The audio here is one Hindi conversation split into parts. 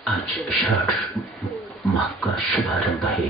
आज आषाढ़ माह का शुभारंभ है।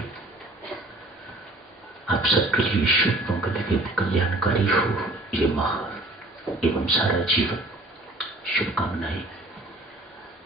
आप सबके लिए शुभ मंगल एवं कल्याणकारी हो ये माह एवं सारा जीवन। शुभकामनाएं,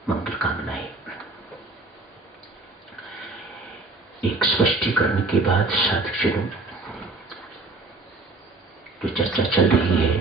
मंगल कामनाएं। एक स्पष्टीकरण के बाद साधकजनों, जो चर्चा चल रही है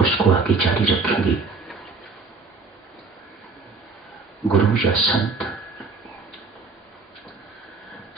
उसको आगे जारी रखेंगे। गुरु या संत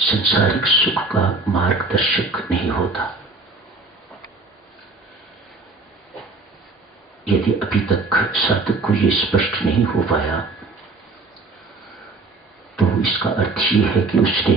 संसारिक सुख का मार्गदर्शक नहीं होता। यदि अभी तक साधक को ये स्पष्ट नहीं हो पाया तो इसका अर्थ ये है कि उसने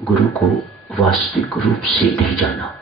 गुरु को वास्तविक रूप से नहीं जाना।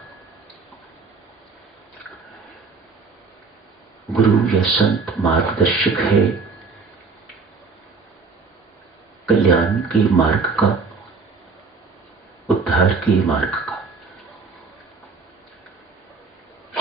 गुरु या संत मार्गदर्शक है कल्याण के मार्ग का, उद्धार के मार्ग का,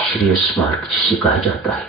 श्रेयस मार्ग जिसे कहा जाता है।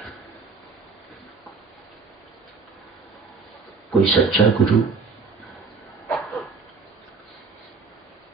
कोई सच्चा गुरु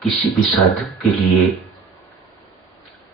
किसी भी साधक के लिए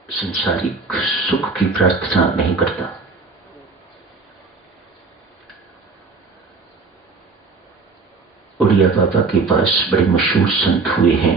संसारिक सुख की प्रार्थना नहीं करता। उड़िया बाबा के पास बड़े मशहूर संत हुए हैं।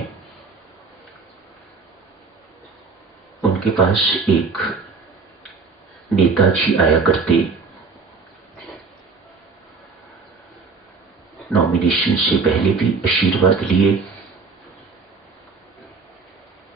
उनके पास एक नेताजी आया करते। नॉमिनेशन से पहले भी आशीर्वाद लिए,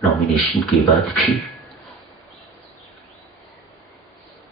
नॉमिनेशन के बाद भी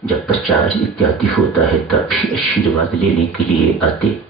जब प्रचार इत्यादि होता है तब भी आशीर्वाद लेने के लिए आते।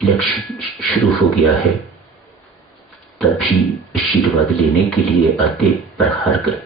इलेक्शन शुरू हो गया है तभी आशीर्वाद लेने के लिए आते, पर हार गए।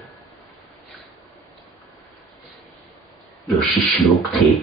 जो शिष्य लोग थे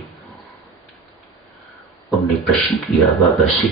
उन्होंने प्रश्न किया बाबा से,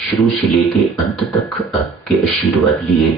शुरू से लेके अंत तक आपके आशीर्वाद लिए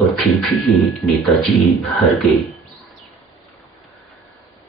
और फिर भी ये नेताजी हार गए,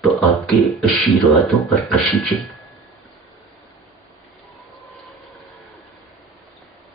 तो आपके आशीर्वादों पर प्रश्न चिन्ह।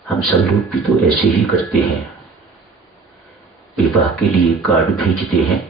हम सब लोग भी तो ऐसे ही करते हैं। विवाह के लिए कार्ड भेजते हैं,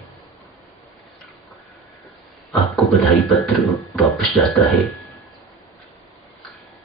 आपको बधाई पत्र वापस जाता है।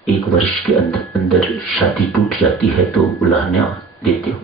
एक वर्ष के अंदर अंदर शादी टूट जाती है तो बुलाना देते हो,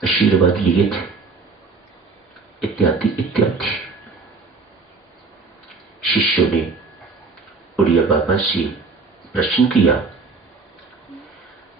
आशीर्वाद लिए थे, इत्यादि इत्यादि। शिष्यों ने उड़िया बाबा से प्रश्न किया,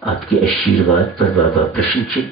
आपके आशीर्वाद पर बाबा प्रश्न चिन्ह।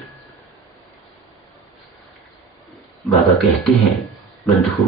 बाबा कहते हैं, बंधु,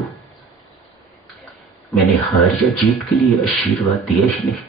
मैंने हार या जीत के लिए आशीर्वाद दिया ही नहीं।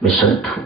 मैं संत हूं।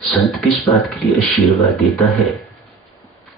संत किस बात के लिए आशीर्वाद देता है?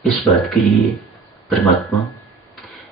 इस बात के लिए परमात्मा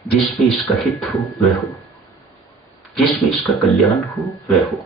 जिसमें इसका हित हो वह हो, जिसमें इसका कल्याण हो वह हो।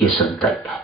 ये संताई है,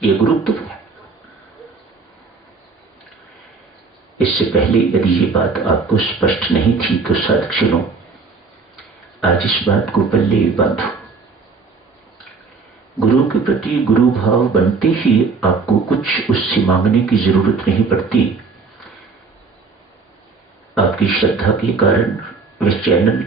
ये गुरुत्व है। इससे पहले यदि ये बात आपको स्पष्ट नहीं थी तो साधकजनों, आज इस बात को पल्ले बांधो। गुरु के प्रति गुरु भाव बनते ही आपको कुछ उससे मांगने की जरूरत नहीं पड़ती। आपकी श्रद्धा के कारण वह चैनल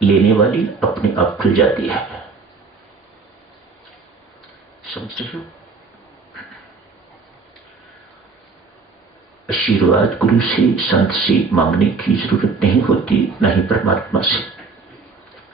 लेने वाली अपने आप खुल जाती है। समझ रहे हो? आशीर्वाद गुरु से, संत से मांगने की जरूरत नहीं होती, न ही परमात्मा से।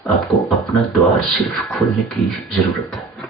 आपको अपना द्वार सिर्फ खोलने की जरूरत है।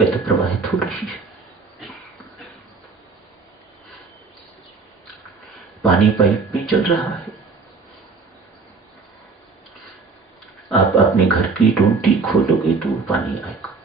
वह तो प्रवाहित हो रही है। पानी पाइप में चल रहा है। आप अपने घर की टूटी खोलोगे तो पानी आएगा।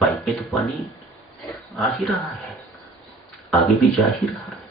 पाइप में तो पानी आ ही रहा है, आगे भी जा ही रहा है।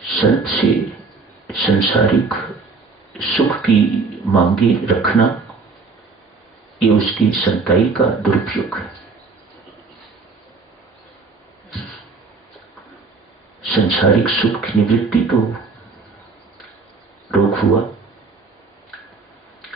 संत से संसारिक सुख की मांगे रखना, ये उसकी संताई का दुरुपयोग है। संसारिक सुख की निवृत्ति तो रोग हुआ,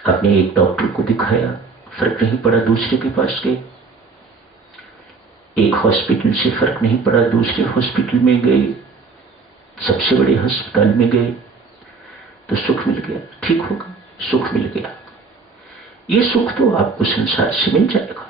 आपने एक डॉक्टर को दिखाया, फर्क नहीं पड़ा, दूसरे के पास गए, एक हॉस्पिटल से फर्क नहीं पड़ा, दूसरे हॉस्पिटल में गए, सबसे बड़े अस्पताल में गए तो सुख मिल गया, ठीक होगा, सुख मिल गया। ये सुख तो आपको संसार से मिल जाएगा।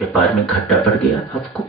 व्यापार में घाटा पड़ गया आपको,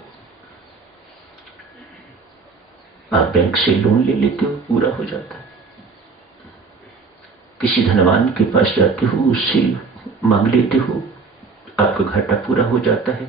आप बैंक से लोन ले लेते हो, पूरा हो जाता है। किसी धनवान के पास जाते हो, उससे मांग लेते हो, आपका घाटा पूरा हो जाता है।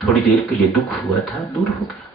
थोड़ी देर के लिए दुख हुआ था, दूर हो गया।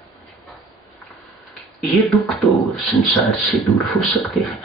ये दुख तो संसार से दूर हो सकते हैं,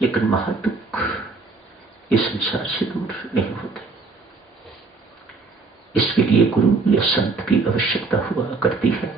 लेकिन महादुख ये संसार से दूर नहीं होते। इसके लिए गुरु या संत की आवश्यकता हुआ करती है।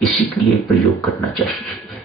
इसी के लिए प्रयोग करना चाहिए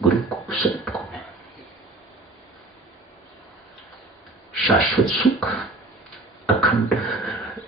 गुरु को, संत को। शाश्वत सुख, अखंड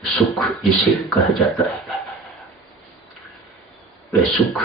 सुख जिसे कहा जाता है, वह सुख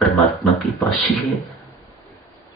परमात्मा के पास ही है,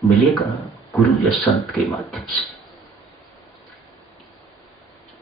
मिलेगा गुरु या संत के माध्यम से।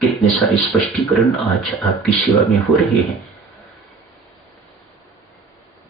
कितने सारे स्पष्टीकरण आज आपकी सेवा में हो रहे हैं।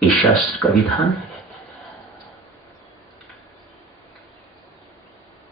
ये शास्त्र का विधान है।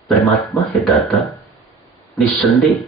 परमात्मा है दाता, निस्संदेह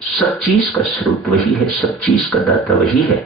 सब चीज का स्रोत वही है, सब चीज का दाता वही है,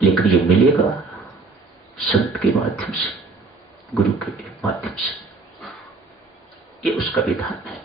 लेकिन ये मिलेगा संत के माध्यम से, गुरु के माध्यम से। ये उसका विधान है।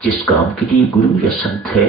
जिस काम के लिए गुरु या संत है,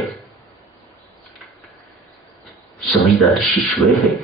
समझदार शिष्य वह है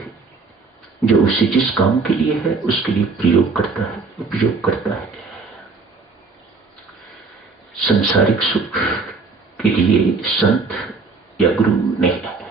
जो उसे जिस काम के लिए है उसके लिए प्रयोग करता है, उपयोग करता है। संसारिक सुख के लिए संत या गुरु नहीं है।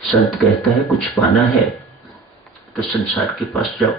संत कहता है कुछ पाना है तो संसार के पास जाओ,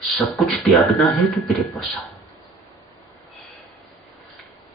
सब कुछ त्यागना है तो मेरे पास आओ।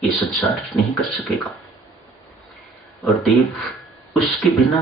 ये संसार नहीं कर सकेगा। और देव उसके बिना,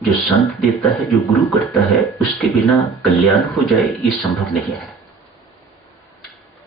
जो संत देता है, जो गुरु करता है, उसके बिना कल्याण हो जाए ये संभव नहीं है।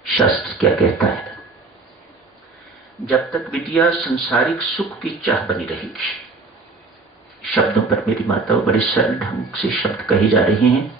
शास्त्र क्या कहता है? जब तक विद्या संसारिक सुख की चाह बनी रहेगी, शब्दों पर मेरी माताओं बड़े सरल ढंग से शब्द कहे जा रहे हैं,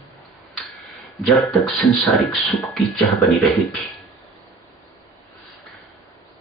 जब तक संसारिक सुख की चाह बनी रहेगी,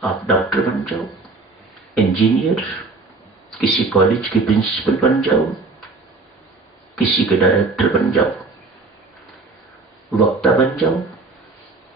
आप डॉक्टर बन जाओ, इंजीनियर, किसी कॉलेज के प्रिंसिपल बन जाओ, किसी के डायरेक्टर बन जाओ, वक्ता बन जाओ,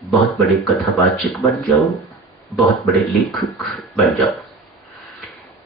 बहुत बड़े कथावाचक बन जाओ, बहुत बड़े लेखक बन जाओ,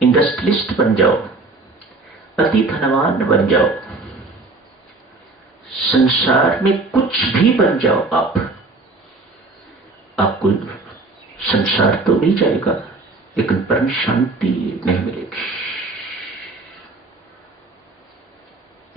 इंडस्ट्रियलिस्ट बन जाओ, अति धनवान बन जाओ, संसार में कुछ भी बन जाओ, आपको संसार तो मिल जाएगा, लेकिन परम शांति नहीं मिलेगी।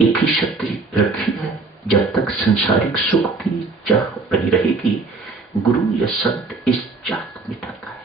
एक ही शक्ति रखी है, जब तक संसारिक सुख की चाह बनी रहेगी, गुरु या संत इस चाह को मिटाता है।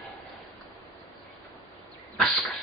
बस कर।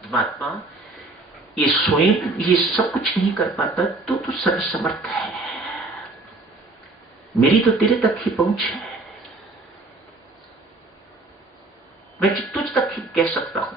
परमात्मा ये स्वयं ये सब कुछ नहीं कर पाता, तो सर्वसमर्थ है। मेरी तो तेरे तक ही पहुंच है। मैं तुझ तक ही कह सकता हूं,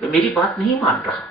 मैं मेरी बात नहीं मान रहा,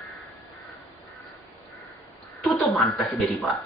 तू तो मानता है मेरी बात,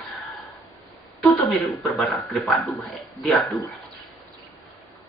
तू तो मेरे ऊपर बड़ा कृपालु है, दयालु है,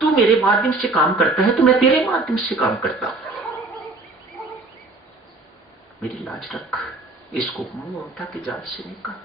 तू मेरे माध्यम से काम करता है तो मैं तेरे माध्यम से काम करता हूं। मेरी लाज रख, इसको मुंह उठा के जाल से निकाल।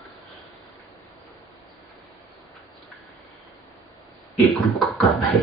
ये गुरु का काम है,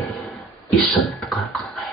ये संत का काम है।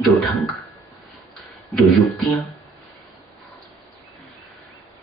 जो ढंग, जो युक्तियां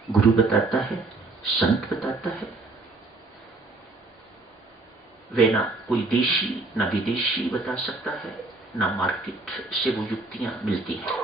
गुरु बताता है, संत बताता है। वे ना कोई देशी ना विदेशी बता सकता है, ना मार्केट से वो युक्तियां मिलती हैं,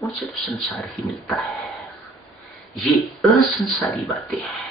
उनसे तो संसार ही मिलता है। ये असंसारी बातें हैं।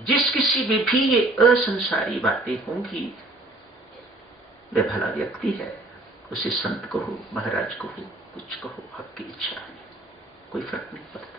जिस किसी में भी ये असंसारी बातें होंगी, वह भला व्यक्ति है। उसे संत कहो, महाराज कहो, कुछ कहो, आपकी इच्छा है, कोई फर्क नहीं पड़ता।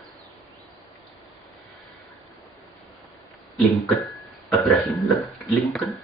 लिंकन, अब्राहम लिंकन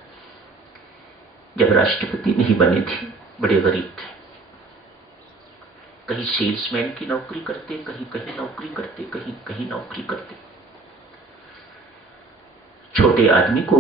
जब राष्ट्रपति नहीं बने थे, बड़े गरीब थे। कहीं सेल्समैन की नौकरी करते, कहीं कहीं नौकरी करते, कहीं कहीं नौकरी करते। छोटे आदमी को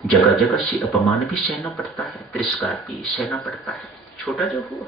जगह जगह से अपमान भी सहना पड़ता है, तिरस्कार भी सहना पड़ता है। छोटा जो हुआ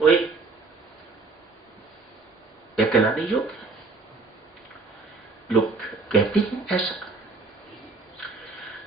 वो एक कहलाने योग्य है। लोग कहते हैं ऐसा।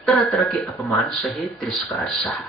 तरह तरह के अपमान सहे, तिरस्कार सहा।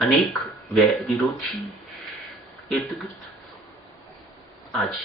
अनेक वैर विरोधी इर्द गिर्द। आज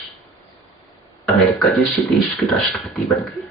अमेरिका जैसे देश के राष्ट्रपति बन गए।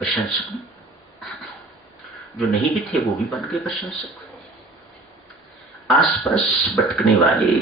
प्रशंसक जो नहीं भी थे वो भी बन गए प्रशंसक। आसपास भटकने वाले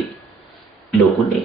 लोगों ने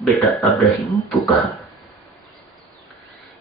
बेटा अब्राहम को कहा,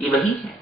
ये वही है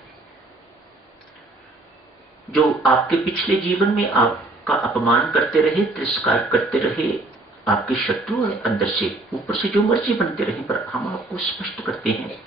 जो आपके पिछले जीवन में आपका अपमान करते रहे, तिरस्कार करते रहे, आपके शत्रु है अंदर से, ऊपर से जो मर्जी बनते रहे, पर हम आपको स्पष्ट करते हैं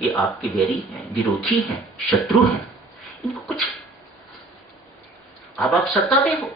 ये आपके वैरी हैं, विरोधी हैं, शत्रु हैं। इनको कुछ अब आप सत्ता में हो,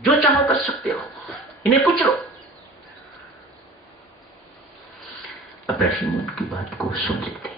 जो चाहो कर सकते हो, इन्हें कुछ लो। अब्राहम उनकी बात को सुन लेते।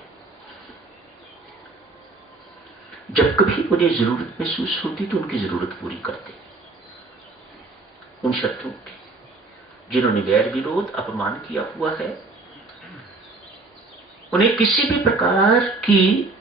जब कभी उन्हें जरूरत महसूस होती तो उनकी जरूरत पूरी करते। उन शत्रुओं की जिन्होंने वैर विरोध अपमान किया हुआ है, उन्हें किसी भी प्रकार की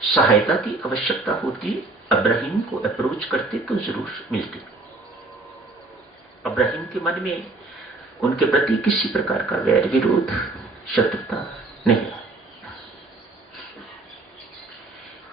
सहायता की आवश्यकता होती, अब्राहम को अप्रोच करते तो जरूर मिलती। अब्राहम के मन में उनके प्रति किसी प्रकार का वैर विरोध, शत्रुता नहीं।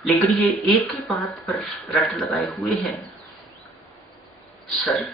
लेकिन ये एक ही बात पर रट लगाए हुए हैं, सर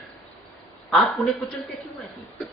आप उन्हें कुचलते क्यों नहीं?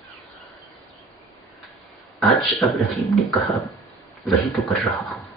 आज अब्राहम ने कहा, वही तो कर रहा हूं।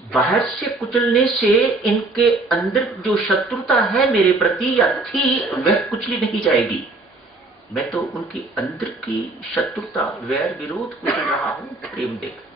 बाहर से कुचलने से इनके अंदर जो शत्रुता है मेरे प्रति या थी, वह कुचली नहीं जाएगी। मैं तो उनकी अंदर की शत्रुता, वैर विरोध कुचल रहा हूं प्रेम देकर।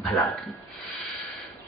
भला आदमी,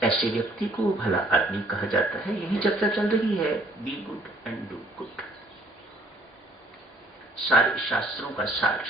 ऐसे व्यक्ति को भला आदमी कहा जाता है। यही चर्चा चल रही है, be good and do good. सारे शास्त्रों का सार,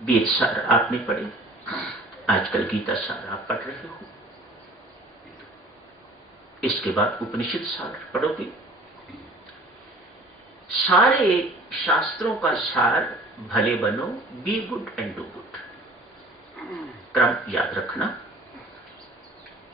वेद सार आपने पढ़े, आजकल गीता सार आप पढ़ रहे हो, इसके बाद उपनिषद सार पढ़ोगे। सारे शास्त्रों का सार भले बनो, be good and do good. क्रम याद रखना,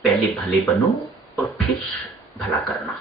पहले भले बनो और फिर भला करना।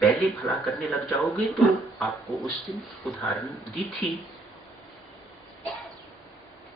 पहले भला करने लग जाओगे तो आपको उस दिन उदाहरण दी थी,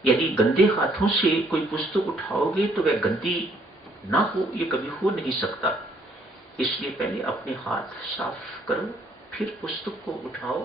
यदि गंदे हाथों से कोई पुस्तक उठाओगे तो वह गंदी ना हो, ये कभी हो नहीं सकता। इसलिए पहले अपने हाथ साफ करो, फिर पुस्तक को उठाओ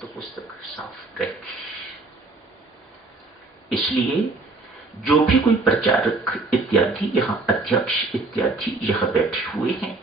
तो पुस्तक साफ रहेगी। इसलिए जो भी कोई प्रचारक इत्यादि, यहां अध्यक्ष इत्यादि यहां बैठे हुए हैं,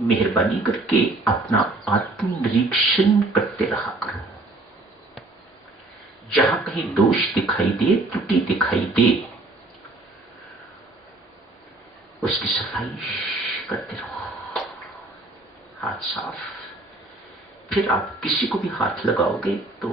मेहरबानी करके अपना आत्मनिरीक्षण करते रहा करो। जहां कहीं दोष दिखाई दे, त्रुटि दिखाई दे, उसकी सफाई करते रहो। हाथ साफ। फिर आप किसी को भी हाथ लगाओगे तो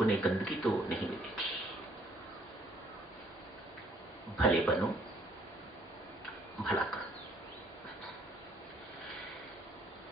उन्हें गंदगी तो नहीं मिलेगी। भले बनो, भला करो।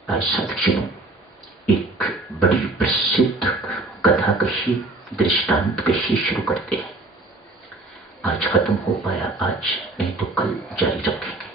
आज साथियों, एक बड़ी प्रसिद्ध कथा कही, दृष्टांत कही शुरू करते हैं। आज खत्म हो पाया, आज नहीं तो कल जारी रखेंगे।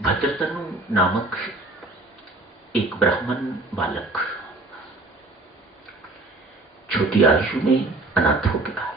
भद्रतनु नामक एक ब्राह्मण बालक छोटी आयु में अनाथ हो गया है।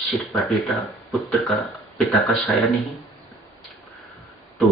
सिर पर बेटा पिता का साया नहीं, तो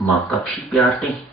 मां का भी प्यार नहीं,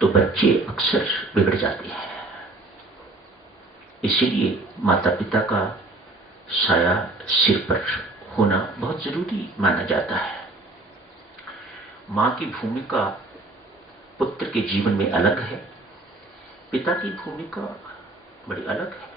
तो बच्चे अक्सर बिगड़ जाते हैं। इसीलिए माता पिता का साया सिर पर होना बहुत जरूरी माना जाता है। मां की भूमिका पुत्र के जीवन में अलग है, पिता की भूमिका बड़ी अलग है।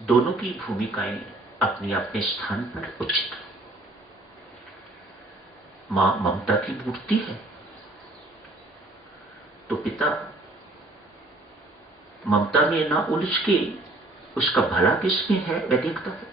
दोनों की भूमिकाएं अपने अपने स्थान पर उचित। मां ममता की मूर्ति है, तो पिता ममता में ना उलझ के उसका भला किसमें है वह देखता है,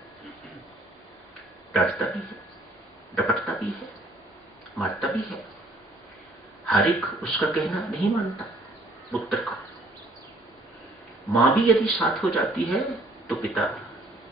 डरता भी है, डपटता भी है, मारता भी है। हर एक उसका कहना नहीं मानता पुत्र का। मां भी यदि साथ हो जाती है तो पिता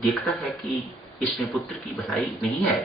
देखता है कि इसमें पुत्र की भलाई नहीं है,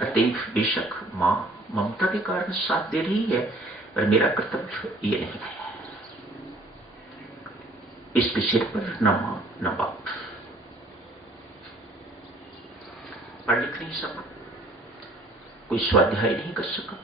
अतएव बेशक मां ममता के कारण साथ दे रही है, पर मेरा कर्तव्य ये नहीं है। इसके सिर पर न मां न बाप। पढ़ लिख नहीं सका, कोई स्वाध्याय नहीं कर सका,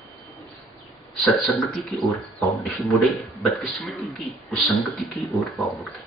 सत्संगति की ओर पांव नहीं मुड़े, बदकिस्मती की कुसंगति की ओर पांव मुड़ गए,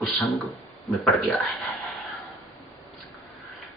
कुसंग में पड़ गया है।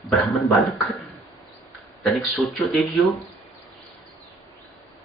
ब्राह्मण बालक है। तनिक सोचो देवियों,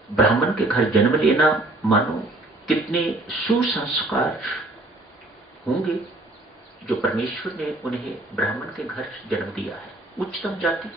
ब्राह्मण के घर जन्म लेना मानो कितने सुसंस्कार होंगे जो परमेश्वर ने उन्हें ब्राह्मण के घर जन्म दिया है। उच्चतम जाति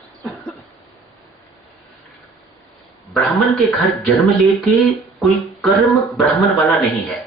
ब्राह्मण के घर जन्म लेके कोई कर्म ब्राह्मण वाला नहीं है।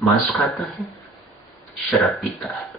मांस खाता है, शराब पीता है,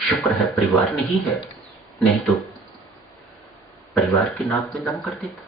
शुक्र है परिवार नहीं है, नहीं तो परिवार की नाक में दम कर देता।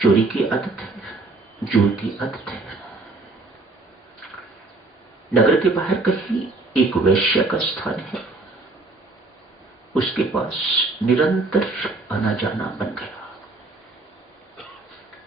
चोरी की आदत है, जुए की आदत है। नगर के बाहर कहीं एक वैश्य का स्थान है, उसके पास निरंतर आना जाना बन गया।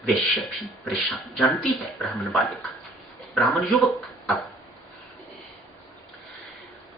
वैश्य भी परेशान, जानती है ब्राह्मण बालिका, ब्राह्मण युवक अब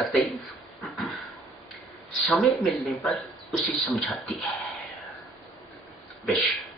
अतएव समय मिलने पर उसे समझाती है, वैश्य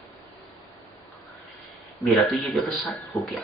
मेरा तो ये व्यवसाय हो गया,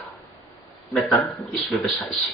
मैं तंग हूं इस व्यवसाय से,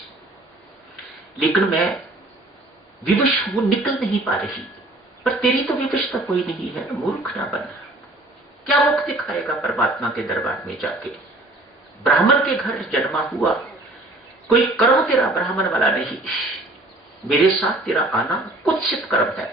लेकिन मैं विवश हूं, निकल नहीं पा रही। पर तेरी तो विवशता कोई नहीं है, मूर्ख ना बन। क्या मुख दिखाएगा परमात्मा के दरबार में जाके? ब्राह्मण के घर जन्मा हुआ, कोई कर्म तेरा ब्राह्मण वाला नहीं। मेरे साथ तेरा आना कुत्सित कर्म है।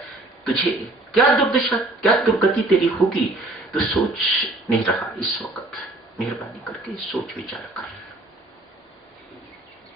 तुझे क्या दुर्दशा, क्या दुर्गति तेरी होगी, तो सोच नहीं रहा इस वक्त। मेहरबानी करके सोच विचार कर।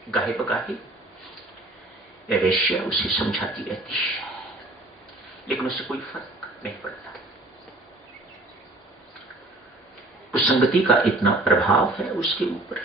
गाहे बगाहे वैश्य उसे समझाती रहती है, लेकिन उससे कोई फर्क नहीं पड़ता। कुसंगति का इतना प्रभाव है उसके ऊपर,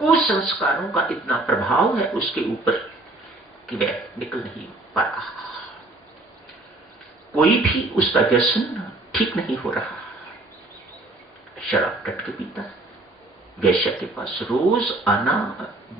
कुसंस्कारों का इतना प्रभाव है उसके ऊपर कि वह निकल नहीं पा रहा। कोई भी उसका व्यसन ठीक नहीं हो रहा। शराब डट के पीता, वैश्य के पास रोज आना,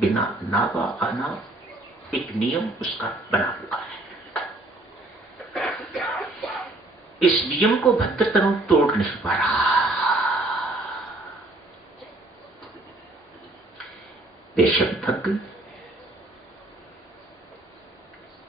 बिना नावा आना एक नियम उसका बना हुआ है। इस नियम को भद्रतनु तोड़ नहीं पा रहा। वैश्य थक गई।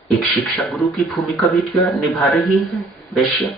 एक शिक्षा गुरु की भूमिका भी निभा रही है वैश्य।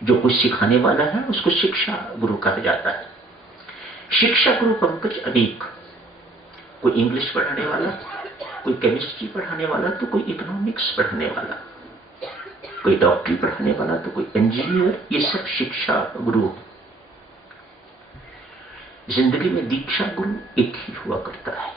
जो कुछ सिखाने वाला है उसको शिक्षा गुरु कहा जाता है। शिक्षा गुरु पंकज अनेक, कोई इंग्लिश पढ़ाने वाला, कोई केमिस्ट्री पढ़ाने वाला, तो कोई इकोनॉमिक्स पढ़ाने वाला, कोई डॉक्टरी पढ़ाने वाला, तो कोई इंजीनियर। ये सब शिक्षा गुरु। जिंदगी में दीक्षा गुरु एक ही हुआ करता है।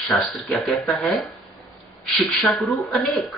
शास्त्र क्या कहता है? शिक्षा गुरु अनेक।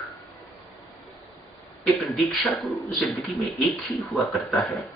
लेकिन दीक्षा गुरु जिंदगी में एक ही हुआ करता है,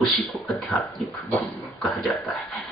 उसी को आध्यात्मिक गुरु कहा जाता है।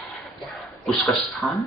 उसका स्थान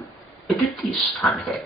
अद्वितीय स्थान है,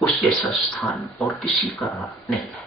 उस जैसा स्थान और किसी का नहीं है।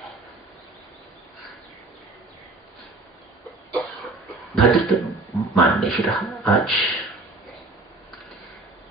भद्रतनु मान नहीं रहा। आज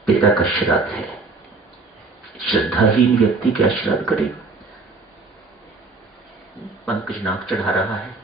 पिता का श्राद्ध है। श्रद्धाहीन व्यक्ति क्या श्राद्ध करेगा? पंकज नाक चढ़ा रहा है।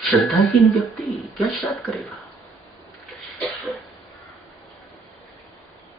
श्रद्धाहीन व्यक्ति क्या श्राद्ध करेगा?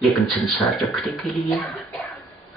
लेकिन संसार रखने के लिए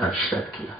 आज श्राद्ध किया।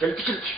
जल्दी जल्दी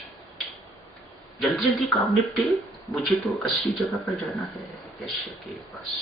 जल्दी जल्दी काम निपटे, मुझे तो असली जगह पर जाना है, वैश्य के पास।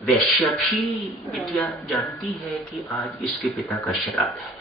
वैश्य भी विद्या जानती है कि आज इसके पिता का श्राद्ध है।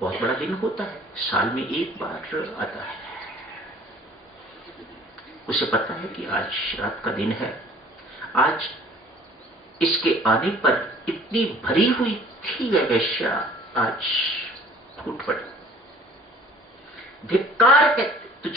बहुत बड़ा दिन होता है, साल में एक बार आता है। उसे पता है कि आज श्राद्ध का दिन है। आज इसके आने पर इतनी भरी हुई थी वह वैश्या, आज फूट पड़ी। धिक्कार है तुझ,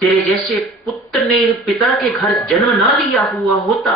तेरे जैसे पुत्र ने पिता के घर जन्म ना लिया हुआ होता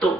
तो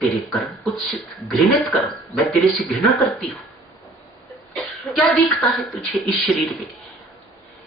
तेरे कर्म कुत्सित, घृणित कर्म, मैं तेरे से घृणा करती हूं। क्या दिखता है तुझे इस शरीर में?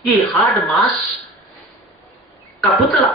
ये हार्ड मांस का पुतला,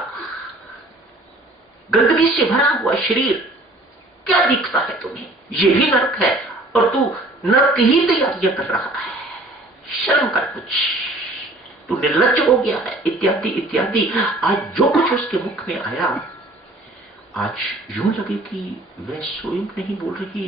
गंदगी से भरा हुआ शरीर, क्या दिखता है तुम्हें? ये भी नरक है और तू नरक ही तैयारियां कर रहा है। शर्म कर कुछ, तू निर्लज्ज हो गया है, इत्यादि इत्यादि। आज जो कुछ उसके मुख में आया, आज यूं लगे कि वह स्वयं नहीं बोल रही,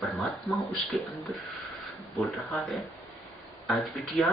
परमात्मा उसके अंदर बोल रहा है। आज बिटिया,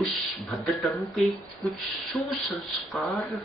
उस भद्रतनु के कुछ सुसंस्कार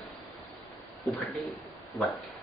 उभरने वाले।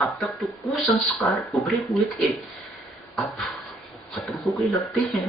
अब तक तो कुसंस्कार उभरे हुए थे, अब खत्म हो गए लगते हैं,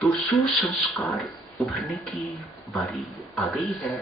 तो सुसंस्कार उभरने की बारी आ गई है।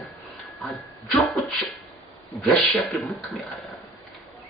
आज जो कुछ वैश्य के मुख में आया,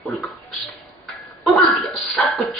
उगल दिया सब कुछ।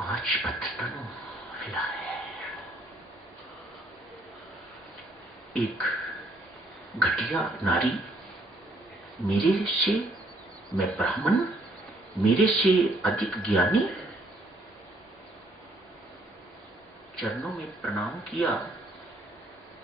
आज भद्रतनु हिला है। एक घटिया नारी, मेरे से, मैं ब्राह्मण, मेरे से अधिक ज्ञानी, चरणों में प्रणाम किया,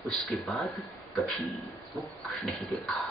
उसके बाद कभी मुख नहीं देखा।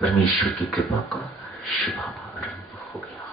परमेश्वर की कृपा का शुभारंभ हो गया।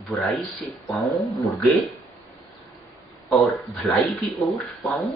बुराई से पांव मुड़ गए और भलाई की ओर पांव,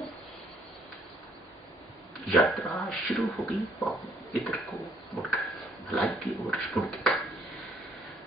यात्रा शुरू हो गई। पांव इधर को मुड़ गए, भलाई की ओर मुड़ गए।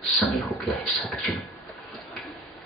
समय हो गया है साधुजन,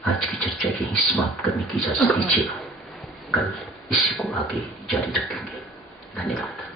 आज की चर्चा यहीं समाप्त करने की इजाजत दीजिए। कल इसी को आगे जारी रखेंगे। धन्यवाद।